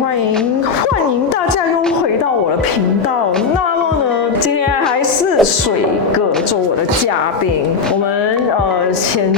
欢迎大家又回到我的频道。那么呢，今天还是水哥做我的嘉宾。我们前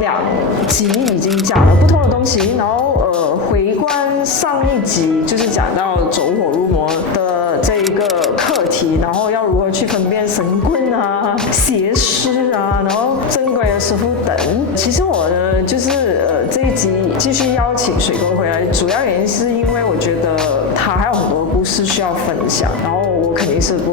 两集已经讲了不同的东西，然后回观上一集就是讲到走火入魔的这一个课题，然后要如何去分辨神棍啊、邪师啊，然后正规的师傅等。其实我呢，就是这一集继续邀请水哥回来，主要原因是因为我觉得他还有很多故事需要分享，然后我肯定是不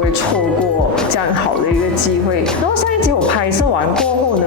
会错过这样好的一个机会。然后上一集我拍摄完过后呢，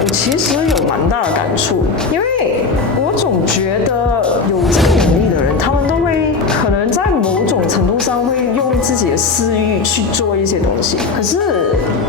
我其实有蛮大的感触，因为我总觉得有这个能力的人，他们都会可能在某种程度上会用自己的私欲去做一些东西。可是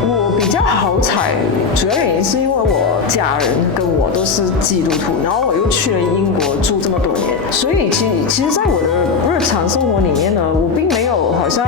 我比较好彩，主要原因是因为我家人跟我都是基督徒，然后我又去了英国住这么多年，所以其实在我的日常生活里面呢，我并没有好像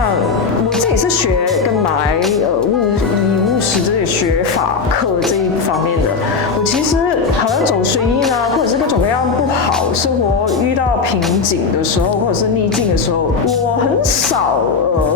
我自己是学跟马来务实这些学法课这一方面的，我其实好像走随意啊，或者是各种各样不好生活遇到瓶颈的时候，或者是逆境的时候，我很少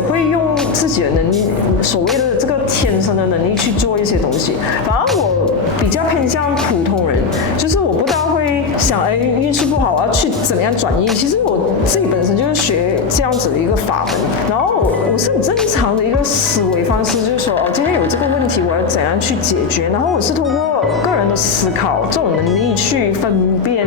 会用自己的能力，所谓的这个天生的能力去做一些东西。反而我比较偏向普通人，就是我不大会想，运气不好，我要去怎么样转移。其实我自己本身就是学这样子的一个法门，然后我是很正常的一个思维方式，就是说，今天有这个问题，我要怎样去解决？然后我是通过个人的思考这种能力去分辨，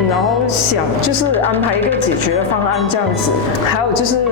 然后想就是安排一个解决的方案这样子。还有就是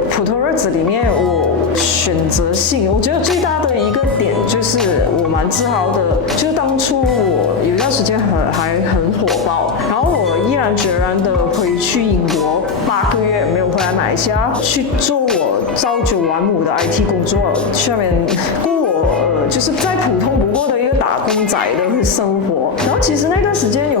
普通日子里面我选择性，我觉得最大的一个点就是我蛮自豪的，就是当初我有一段时间还很火爆，然后我毅然决然的回去英国8个月，没有回来马来西亚去做我朝九晚五的 IT 工作，去那边过我就是再普通不过的一个打工仔的生活。然后其实那段时间有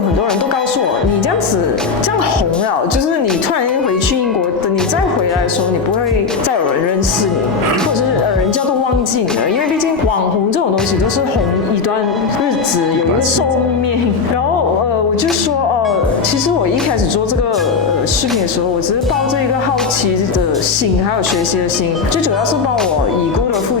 很多人都告诉我，你这样子这样红了，就是你突然间回去英国，等你再回来的时候，你不会再有人认识你，或者是人家都忘记你了，因为毕竟网红这种东西都是红一段日子，有一个寿命。然后我就说其实我一开始做这个视频的时候，我只是抱着一个好奇的心，还有学习的心，最主要是帮我已故的父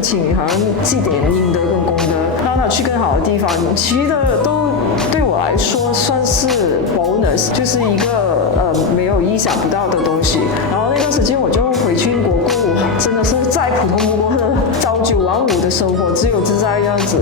亲好像祭点阴德跟功德，让他去更好的地方，其余的都对我来说算是 bonus， 就是一个没有意想不到的东西。然后那段时间我就回去英国过，真的是再普通不过的朝九晚五的生活，自由自在这样子，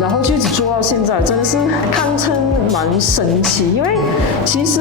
然后就一直做到现在，真的是堪称蛮神奇。因为其实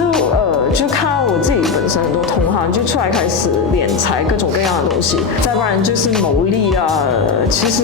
就看到我自己本身很多同行就出来开始敛财各种各样的东西，再不然就是牟利啊。其实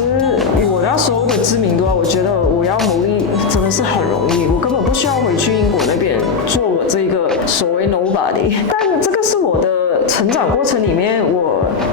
我那时候的知名度啊，我觉得我要牟利真的是很容易，我根本不需要回去英国那边做我这个所谓 nobody。但这个是我的成长过程里面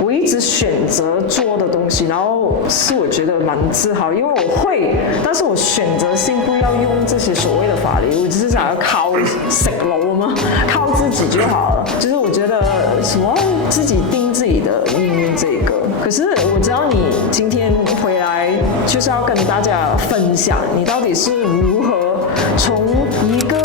我一直选择做的东西，然后是我觉得蛮自豪，因为我会，但是我选择性不要用这些所谓的法律，我只是想要靠食路嘛，靠自己就好了。就是我觉得什么自己定自己的命运这个。可是我知道你今天回来就是要跟大家分享，你到底是如何从一个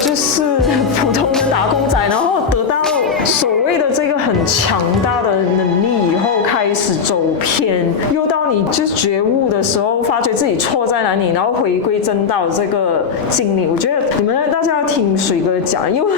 就是普通的打工仔，然后得到所谓的这个很强大的能力以后，开始走偏，又到你就是觉悟的时候，发觉自己错在哪里，然后回归正道这个经历。我觉得你们大家要听水哥讲，因为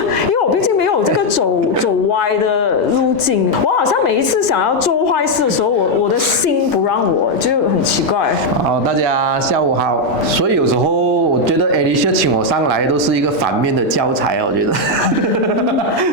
我毕竟没有这个走歪的路径，我好像每一次想要做坏事的时候，我的心不让我，就很奇怪。好，大家下午好。所以有时候我觉得 Alicia 请我上来都是一个反面的教材，我觉得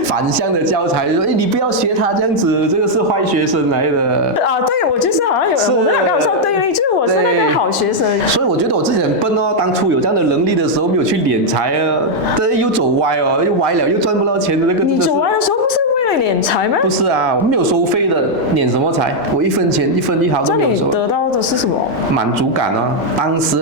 反向的教材，说你不要学他这样子，这个是坏学生来的。对，我就是好像我们两个好像对立，就是我是那个好学生。所以我觉得我自己很笨哦，当初有这样的能力的时候没有去敛财啊，对，又走歪哦，又歪了，又赚不到钱的那个。你走歪的时候不是为了敛财吗？不是啊，没有收费的，敛什么财？我一分钱一分一毫都没有收。这你得到的是什么？满足感啊，当时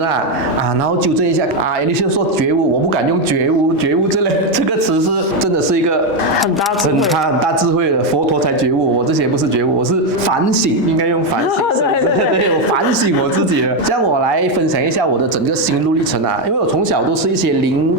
然后纠正一下你就说觉悟，我不敢用觉悟这个词是真的是一个很大智慧，很大智慧的佛陀才觉悟，我这些不是觉悟，我是反省，应该用反省。对，我反省我自己了。这样我来分享一下我的整个心路历程啊，因为我从小都是一些灵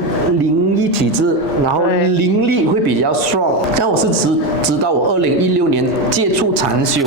异体质，然后灵力会比较 strong。像我是直到我2016年接触禅修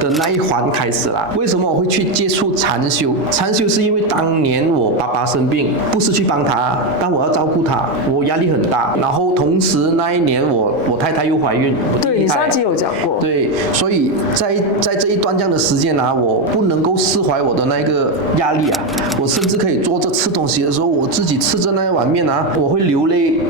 的那一环开始啦。为什么我会去接触禅修？禅修是因为当年我爸爸生病，不是去帮他，但我要照顾他，我压力很大。然后同时那一年我太太又怀孕，对，你上集有讲过。对，所以在这一段这样的时间啊，我不能够释怀我的那个压力啊，我甚至可以坐着吃东西的时候，我自己吃着那一碗面啊，我会流泪。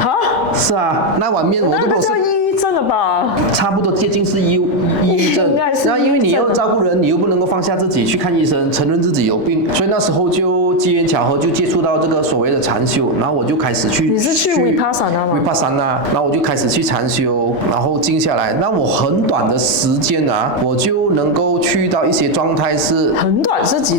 啊？是啊，那碗面我都那个叫抑郁症了吧？差不多接近是抑郁症。那因为你要照顾人，你又不能够放下自己去看医生，承认自己有病，所以那时候就机缘巧合就接触到这个所谓的禅修，然后我就开始去。你是去Vipassana吗？Vipassana，然后我就开始去禅修，然后静下来。那我很短的时间啊，我就能够去到一些状态是很短，是几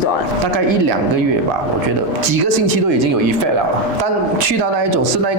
短？大概1-2个月吧，我觉得几个星期都已经有 effect 了。但去到那一种是那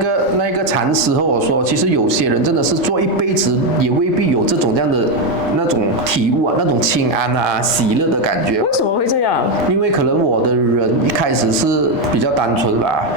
个禅师和我说，其实有些人真的是做一辈子也未必有这样的那种体悟啊，那种清安啊、喜乐的感觉。为什么会这样？因为可能我的人一开始是比较单纯吧。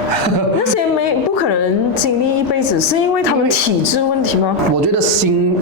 那些不可能经历一辈子，是因为他们体质问题吗？我觉得心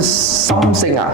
啊，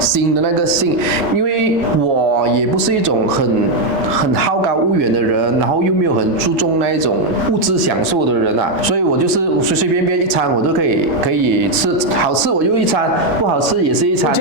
心的那个心，因为我也不是一种很好高骛远的人，然后又没有很注重那一种物质享受的人啊，所以我就是随随便便一餐我都可以吃，好吃我就一餐，不好吃也是一餐，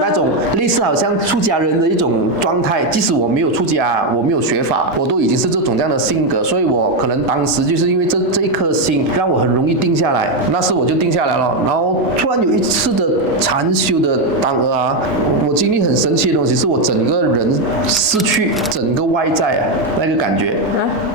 那种类似好像出家人的一种状态。即使我没有出家，我没有学法，我都已经是这样的性格，所以我可能当时就是因为这一颗心让我很容易定下来，那时我就定下来了。然后突然有一次的禅修的当儿啊，我经历很神奇的东西，是我整个人失去整个外在啊，那个感觉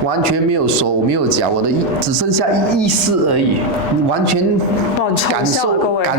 完全没有手没有脚，我的只剩下意识而已，完全感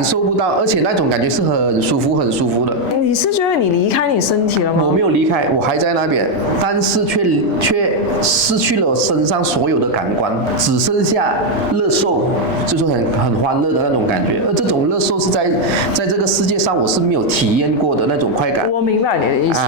受不到，而且那种感觉是很舒服的。你是觉得你离开你身体了吗？我没有离开，我还在那边，但是却失去了身上所有的感官，只剩下乐受，就是很欢乐的那种感觉。而这种乐受是在这个世界上我是没有体验过的那种快感。我明白你的意思，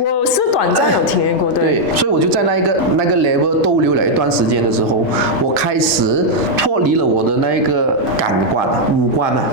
我是短暂有体验过，对。所以我就在那个 level 逗留了一段时间的时候，我开始脱离了我的那个感官五官啊，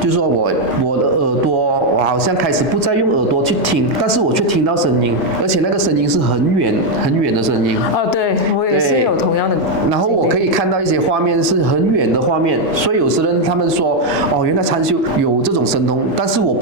就是说我的耳朵，我好像开始不再用耳朵去听，但是我却听到声音，而且那个声音是很远的声音。哦，对，我也是有同样的。然后我可以看到一些画面是很远的画面，所以有时人他们说，哦，原来禅修有这种神通，但是我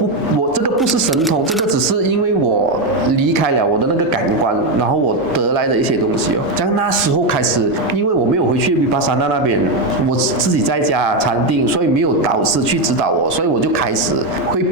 这个不是神通，这个只是因为我离开了我的那个感官，然后我得来的一些东西哦。像那时候开始，因为我没有回去Vipassana那边，我自己在家禅定，所以没有导师去指导我，所以我就开始会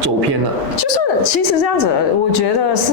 走偏了。就是其实这样子，我觉得是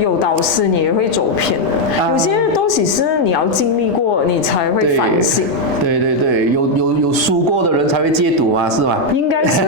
有导师你也会走偏的。有些东西是你要经历过，你才会反省。对，有输过的人才会戒赌嘛，是吗？应该是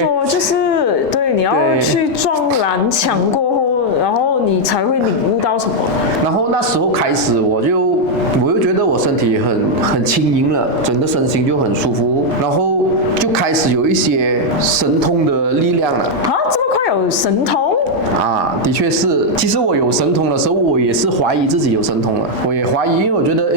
说，就是对，你要去撞南墙过后，然后你才会领悟到什么。然后那时候开始，我又觉得我身体很轻盈了，整个身心就很舒服，然后就开始有一些神通的力量了。啊，这么快有神通？啊，的确是。其实我有神通的时候，我也是怀疑自己有神通了。我也怀疑，因为我觉得，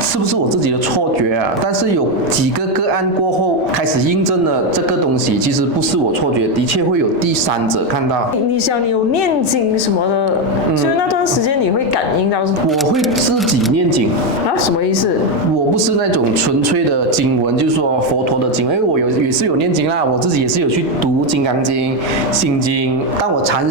是不是我自己的错觉啊？但是有几个个案过后，开始印证了这个东西，其实不是我错觉，的确会有第三者看到。你想，你有念经什么的，就是那段时间你会感应到？我会自己念经啊？什么意思？我不是那种纯粹的经文，就是说佛陀的经文，因为我也是有念经啦，我自己也是有去读《金刚经》《心经》。当我禅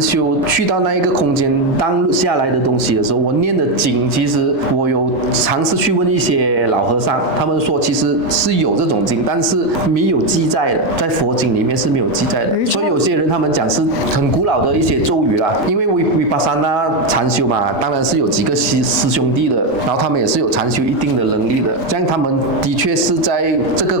修去到那一个空间当下来的东西的时候，我念的经，其实我有尝试去问一些老和尚，他们说其实是有这种经，但是没有记载的，在佛经里面是没有记载的。所以有些人他们讲是很古老的一些咒语啦，因为Vipassana禅修嘛，当然是有几个师兄弟的，然后他们也是有禅修一定的能力的。这样他们的确是在这个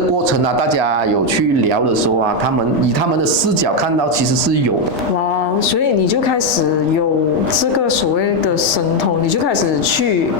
过程啊，大家有去聊的时候啊，他们以他们的视角看到其实是有。哇，所以你就开始有这个所谓的神通，你就开始去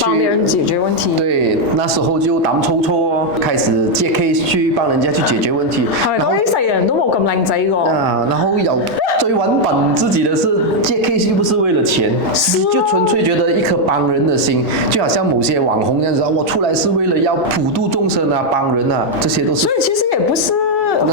帮别人解决问题。对，那时候就膽粗粗哦，开始接 case 去帮人家去解决问题。係，嗰啲世人都冇咁靚仔個。啊，然後又堆玩本自己的事，接 case 又不是为了钱，是就纯粹觉得一颗帮人的心，就好像某些网红这样子啊，我出来是为了要普度众生啊，帮人啊，这些都是所以其实也不是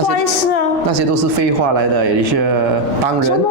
坏事啊。那些都是废话来的，一些帮人，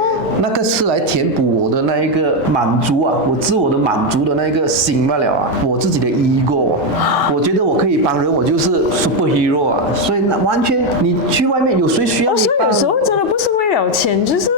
那个是来填补我的那一个满足啊，我自我的满足的那一个心罢了啊，我自己的 ego 啊，我觉得我可以帮人，我就是 superhero 啊，所以那完全你去外面有谁需要你帮？所以有时候真的不是为了钱，就是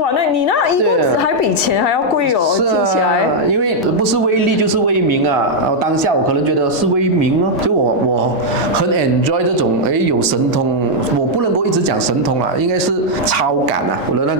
哇，那你那 ego 还比钱还要贵哦，是听起来。啊，因为不是为利就是为名啊。然后当下我可能觉得是为名哦，就我很 enjoy 这种有神通，我不能够一直讲神通啊，应该是超感啊，我的那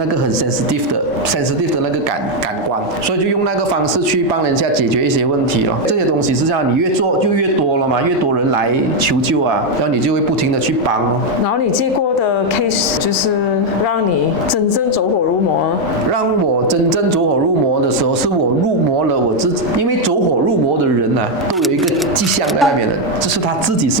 个很 sensitive 的那个感官，所以就用那个方式去帮人家解决一些问题咯。这些东西是这样，你越做就越多了嘛，越多人来求救啊，然后你就会不停的去帮咯。然后你接过的 case 就是让你真正走火入魔。让我真正走火入魔的时候，是我入魔了我自己，因为走火入魔的人啊，都有一个迹象在那边的，就是他自己是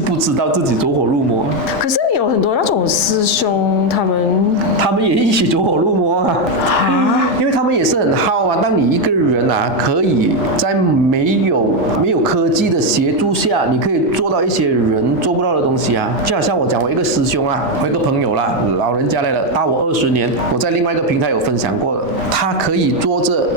不知道自己走火入魔。可是你有很多那种师兄，他们也一起走火入魔啊，因为他们也是很好啊。当你一个人啊，可以在没有科技的协助下，你可以做到一些人做不到的东西啊。就好像我讲我一个师兄啊，我一个朋友啦，老人家来了，大我20年，我在另外一个平台有分享过的，他可以坐着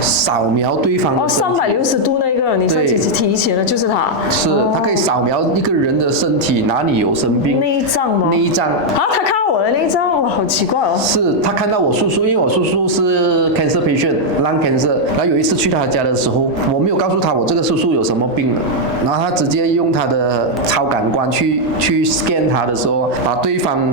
扫描对方的身体360度那个，你上期提起的就是他。是，他可以扫描一个人的身体哪里有生病。内脏吗？内脏啊，他看到我的内脏，哇，好奇怪哦。是他看到我叔叔，因为我叔叔是 cancer patient，lung cancer。然后有一次去他家的时候，我没有告诉他我这个叔叔有什么病了，然后他直接用他的超感官去 scan 他的时候，把对方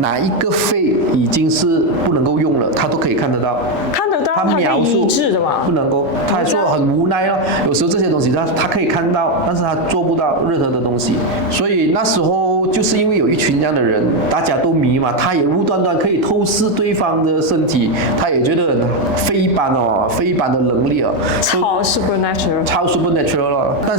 哪一个肺已经是不能够用了，他都可以看得到。看得到，他描述医治的嘛？不能够，他还说很无奈哦。有时候这些东西他可以看到，但是他做不到任何的东西。所以那时候就是因为有一群这样的人，大家都迷嘛，他也无端端可以透视对方的身体，他也觉得非一般哦，非一般的能力哦，超 supernatural 了。但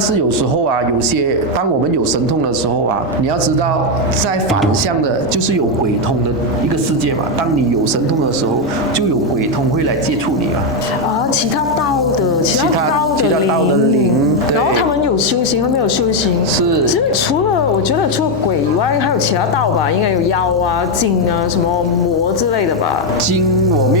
是有时候啊，有些当我们有神通的时候啊，你要知道，在反向的就是有鬼通的一个世界嘛。当你有神通的时候，就有鬼通会来接触你啊。啊，其他道的灵，然后他们有修行，他们有修行。是。其实我觉得除了鬼以外，还有其他道吧，应该有妖啊、精啊、什么魔之类的吧。精我没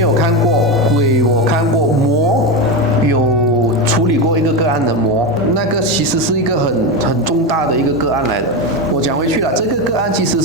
有看过，鬼我看过，魔有处理过一个个案的魔，那个其实是一个很重大的一个个案来的。我讲回去了，这个个案其实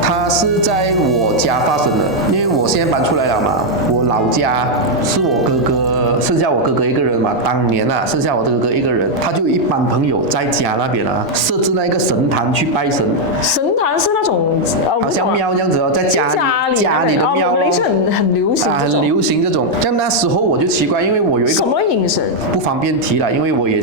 它是在我家发生的，因为我现在搬出来了嘛，我老家是我哥哥，剩下我哥哥一个人嘛，当年啊，剩下我的哥哥一个人，他就有一帮朋友在家那边啊，设置那个神坛去拜神。神坛是那种好像庙这样子哦，在家里的庙哦，是很流行这种，很流行这种。像那时候我就奇怪，因为我有一个什么隐神不方便提了，因为我也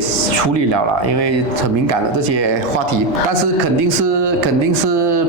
处理了啦，因为很敏感的这些话题，但是肯定是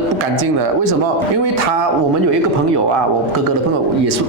不干净的。为什么？因为我们有一个朋友啊，我哥哥的朋友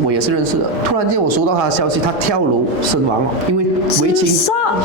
我也是认识的。突然间我收到他的消息，他跳楼身亡，因为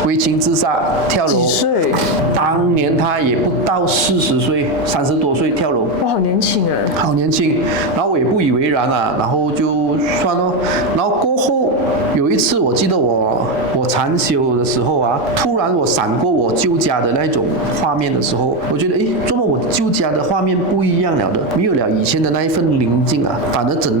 为情自杀跳楼。几岁？当年他也不到40岁，30多岁跳楼。哇，好年轻啊！好年轻，然后我也不以为然啊，然后就算了。然后过后有一次，我记得我禅修的时候啊，突然我闪过我舅家的那种画面的时候，我觉得怎么我舅家的画面不一样了的，没有了以前的那一份宁静啊，反而整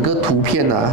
个图片啊，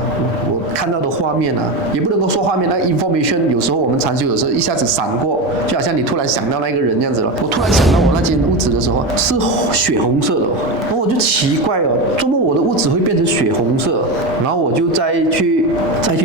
我看到的画面啊，也不能够说画面，那 information 有时候我们禅修有时候一下子闪过，就好像你突然想到那个人这样子了。我突然想到我那间屋子的时候是血红色的，然后我就奇怪哦，怎么我的屋子会变成血红色？然后我就再去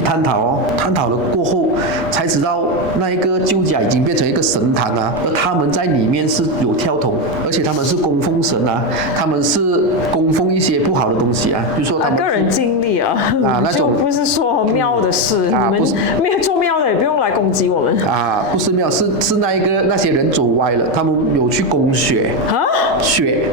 探讨哦，探讨了过后才知道那一个旧家已经变成一个神坛啊，而他们在里面是有跳桶，而且他们是供奉神啊，他们是供奉一些不好的东西啊，就说他们个人经历啊，那种就不是说庙的事，你们没有做庙的也不用来攻击我们啊，不是庙，是那些人走歪了，他们有去供血啊，血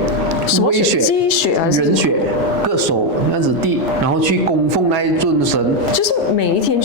什么血？鸡血还是人血？各手那样子地，然后去供奉那一尊神，就是每一天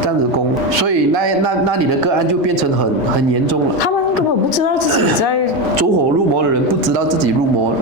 这样子供，所以那里的个案就变成很严重了。他们根本不知道自己在走火入魔的人不知道自己入魔了。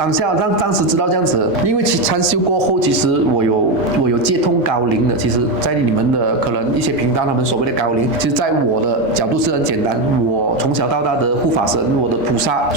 当时知道这样子，因为参修过后，其实我有接通高龄的。其实，在你们的可能一些频道，他们所谓的高龄，其实在我的角度是很简单。我从小到大的护法神，我的菩萨，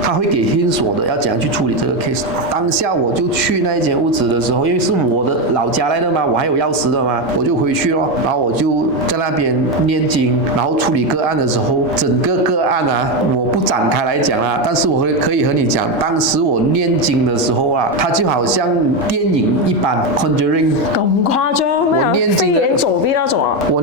他会给线索的，要怎样去处理这个 case。当下我就去那一间屋子的时候，因为是我的老家来的嘛，我还有钥匙的嘛，我就回去咯。然后我就在那边念经，然后处理个案的时候，整个个案啊，我不展开来讲啊，但是我可以和你讲，当时我念经的时候啊，它就好像电影一般 ，Conjuring。咁夸张咩？飞檐走壁那种啊？我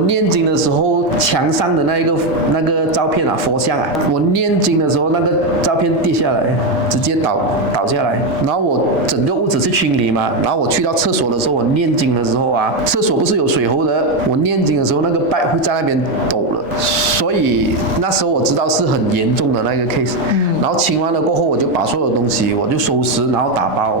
念经的时候，墙上的那个照片啊，佛像啊，我念经的时候，那个照片跌下来，直接倒下来。然后我整个屋子是清理嘛，然后我去到厕所的时候，我念经的时候啊，厕所不是有水喉的，我念经的时候，那个拜会在那边抖了。所以那时候我知道是很严重的那个 case。然后清完了过后，我就把所有东西我就收拾，然后打包。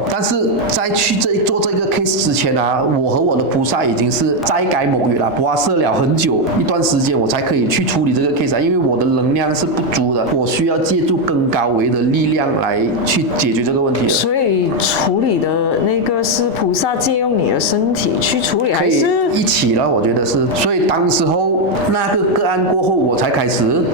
但是在去做这个 case 之前啊，我和我的菩萨已经是斋改某月了，跋涉了很久一段时间，我才可以去处理这个 case 啊，因为我的能量是不足的，我需要借助更高维的力量来去解决这个问题。所以处理的那个是菩萨借用你的身体去处理，还是一起了？我觉得是。所以当时候那个个案过后，我才开始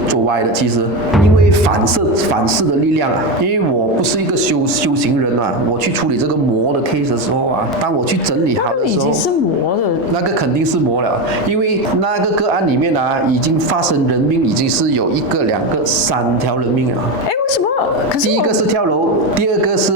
走歪的。其实因为反噬的力量啊，因为我不是一个修行人啊，我去处理这个魔的 case 的时候啊，当我去整理好的时候，已经是魔的，那个肯定是魔了，因为那个案里面啊，已经发生人命，已经是有1个、2个、3条人命了。哎，为什么？可是第一个是跳楼，第二个是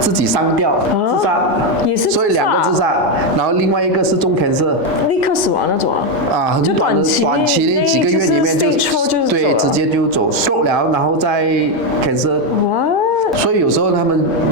自己上吊自杀，也是自杀，所以2个自杀，然后另外一个是中 cancer， 立刻死亡那种啊。很短期的几个月里面就对，直接就走stroke了，然后再 cancer。哇！所以有时候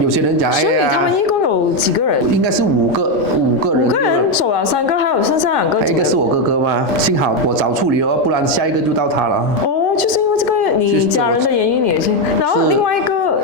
有些人讲，所以他们一共有几个人？应该是5个人。5个人走了3个，还有剩下2个。一个是我哥哥嘛，幸好我早处理了，不然下一个就到他了。哦，就是因为这个你家人的原因，你也是。然后另外一个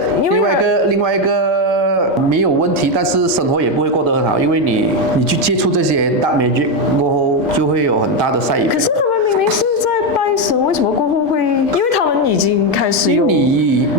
没有问题，但是生活也不会过得很好，因为你去接触这些大 magic 过后，就会有很大的晒。可是他们明明是在拜神，为什么过后会？因为他们已经开始有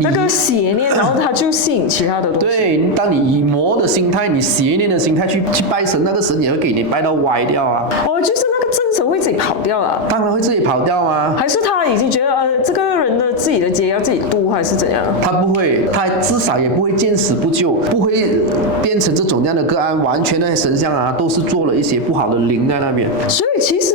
那个邪念，然后他就吸引其他的东西。对，当你以魔的心态、你邪念的心态去拜神，那个神也会给你拜到歪掉啊。哦，就是那个正神会自己跑掉了。当然会自己跑掉啊。还是他已经觉得这个人的自己的劫要自己渡，还是怎样？他不会，他至少也不会见死不救，不会变成这种样的个案。完全那些神像啊，都是做了一些不好的灵在那边。所以其实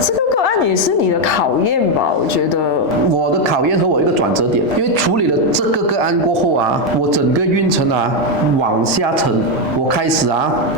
这个个案也是你的考验吧？我觉得我的考验和我一个转折点，因为处理了这个案过后啊，我整个运程啊往下沉，我开始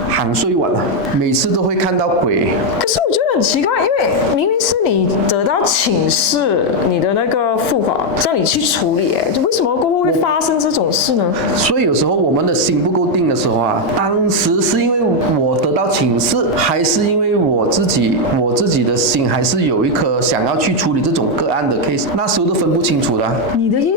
喊睡晚了，每次都会看到鬼。可是我觉得很奇怪，因为明明是你得到请示，你的那个护法叫你去处理，就为什么过后会发生这种事呢？所以有时候我们的心不够定的时候啊，当时是因为我得到请示，还是因为我自己的心还是有一颗想要去处理这种个案的 case， 那时候都分不清楚的。你的意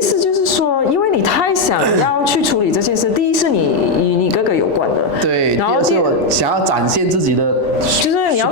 思就是说，因为你太想要去处理这件事，第一是你哥哥有关的，对，然后第二是我想要展现自己的，就是你要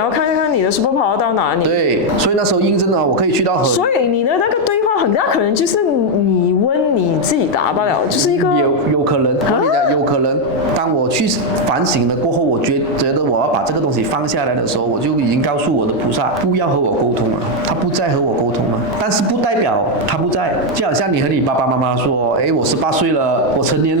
看看你的 super power 到哪里。对，所以那时候印证了我可以去到很。所以你的那个对话很大可能就是你问你自己答不了，就是一个有可能，我跟你讲有可能。当我去反省了过后，我觉得我要把这个东西放下来的时候，我就已经告诉我的菩萨不要和我沟通了，他不再和我沟通了。但是不代表他不在，就好像你和你爸爸妈妈说，我18岁了，我成年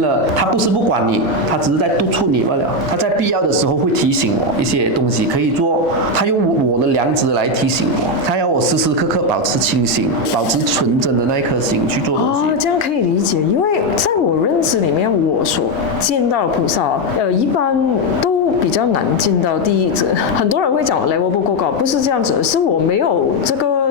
了，他不是不管你，他只是在督促你罢了。他在必要的时候会提醒我一些东西可以做，他用我的良知来提醒我，他要我时时刻刻保持清醒，保持纯真的那一颗心去做东西。这样可以理解，因为在我认知里面，我所见到的菩萨，一般都比较难见到第一者。很多人会讲我 level 不够高，不是这样子，是我没有这个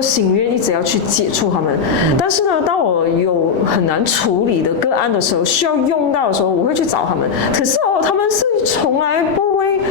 心愿一直要去接触他们。但是呢，当我有很难处理的个案的时候，需要用到的时候，我会去找他们。可是他们是从来不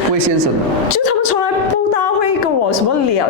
会先生，就是他们从来不大会跟我什么聊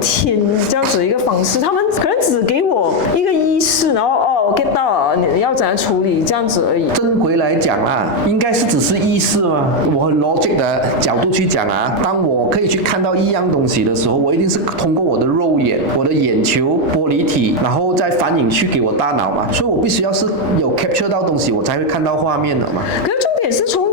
天这样子一个方式，他们可能只给我一个仪式，然后我 get 到了，你要怎样处理这样子而已。正规来讲啊，应该是只是意识嘛。我很 logic 的角度去讲啊，当我可以去看到一样东西的时候，我一定是通过我的肉眼、我的眼球、玻璃体，然后再反映去给我大脑嘛。所以我必须要是有 capture 到东西，我才会看到画面的嘛。可是重点是从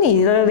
你的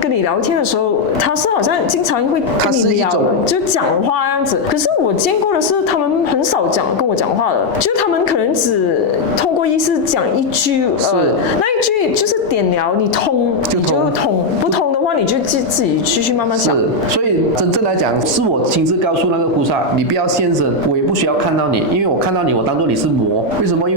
跟你聊天的时候，他是好像经常会跟你聊，就讲话这样子。可是我见过的是，他们很少跟我讲话的，就是他们可能只通过意识讲一句，那一句就是点聊，你通你就通，不通的话你就自己继续慢慢想。是，所以真正来讲，是我亲自告诉那个菩萨，你不要现身，我也不需要看到你，因为我看到你，我当做你是魔。为什么？因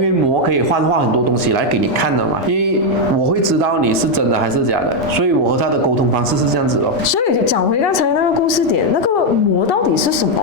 为魔可以幻化很多东西来给你看的嘛。因为我会知道你是真的还是假的，所以我和他的沟通方式是这样子咯。所以讲回刚才那个故事点，那个魔到底是什么？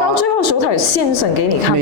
到最后的时候，他有现身给你看吗？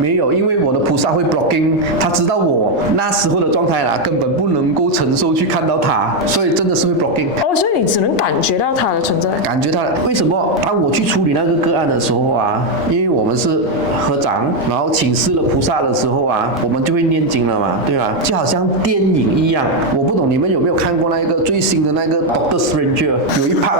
没有，因为我的菩萨会 blocking， 他知道我那时候的状态啦，根本不能够承受去看到他，所以真的是会 blocking。所以你只能感觉到他的存在。感觉他为什么？当我去处理那个个案的时候啊，因为我们是合掌，然后请示了菩萨的时候啊，我们就会念经了嘛，对吧？就好像电影一样，我不懂你们有没有看过那个最新的那个 Doctor Stranger， 有一 part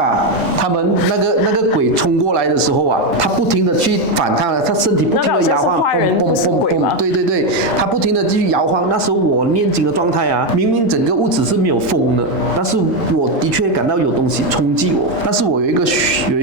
啊，他们那个鬼冲过来的时候啊，他不停的去反抗了，他身体不停的摇晃，对，他不停的去摇晃。那时候我念经的状态啊，明明整个屋子是没有风的，但是我的确感到有东西冲击我，但是我有一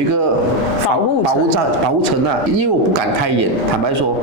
个保护层啊，因为我不敢开眼，坦白说，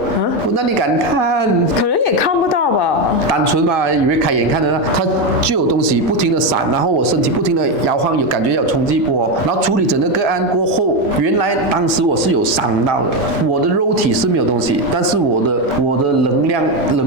那你敢看？可能也看不到吧。单纯嘛，以为开眼看的，它就有东西不停的闪，然后我身体不停的摇晃，有感觉有冲击波，然后处理整个个案过后，原来当时我是有伤到的，我的肉体是没有东西，但是我的能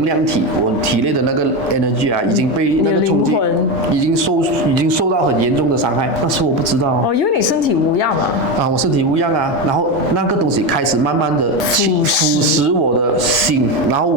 量体，我体内的那个 energy 啊，已经被那个冲击，已经受到很严重的伤害，但是我不知道。因为你身体无恙嘛。我身体无恙啊，然后那个东西开始慢慢的腐蚀我的心，然后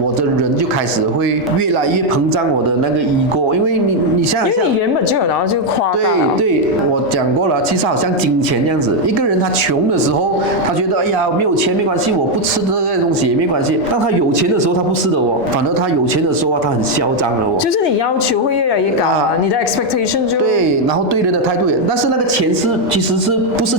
我的人就开始会越来越膨胀我的那个 ego， 因为你想想，因为你原本就有，然后就夸大。对，我讲过了，其实好像金钱这样子，一个人他穷的时候，他觉得哎呀没有钱没关系，我不吃这个东西也没关系。当他有钱的时候，他不是的哦，反而他有钱的时候他很嚣张了哦。就是你要求会越来越高啊，你的 expectation 就对，然后对人的态度也，但是那个钱其实是不是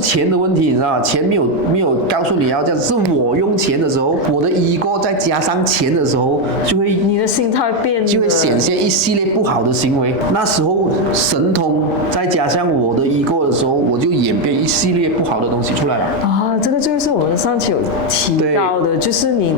钱的问题，你知道吗？钱没有告诉你要这样，是我用钱的时候，我的 ego 再加上钱的时候，你的心态变，就会显现一系列不好的行为。那时候神通再加上我的 ego 的时候，我就演变一系列不好的东西出来了。这个就是我们上期有提到的，就是你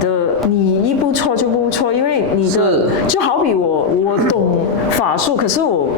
一不错就不错，因为你的就好比我懂法术，可是我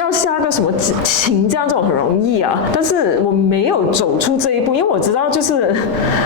要下个什么情这样这种很容易啊，但是我没有走出这一步，因为我知道就是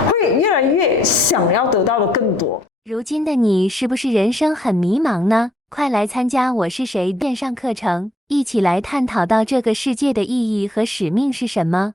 会越来越想要得到的更多。如今的你是不是人生很迷茫呢？快来参加我是谁线上课程，一起来探讨到这个世界的意义和使命是什么。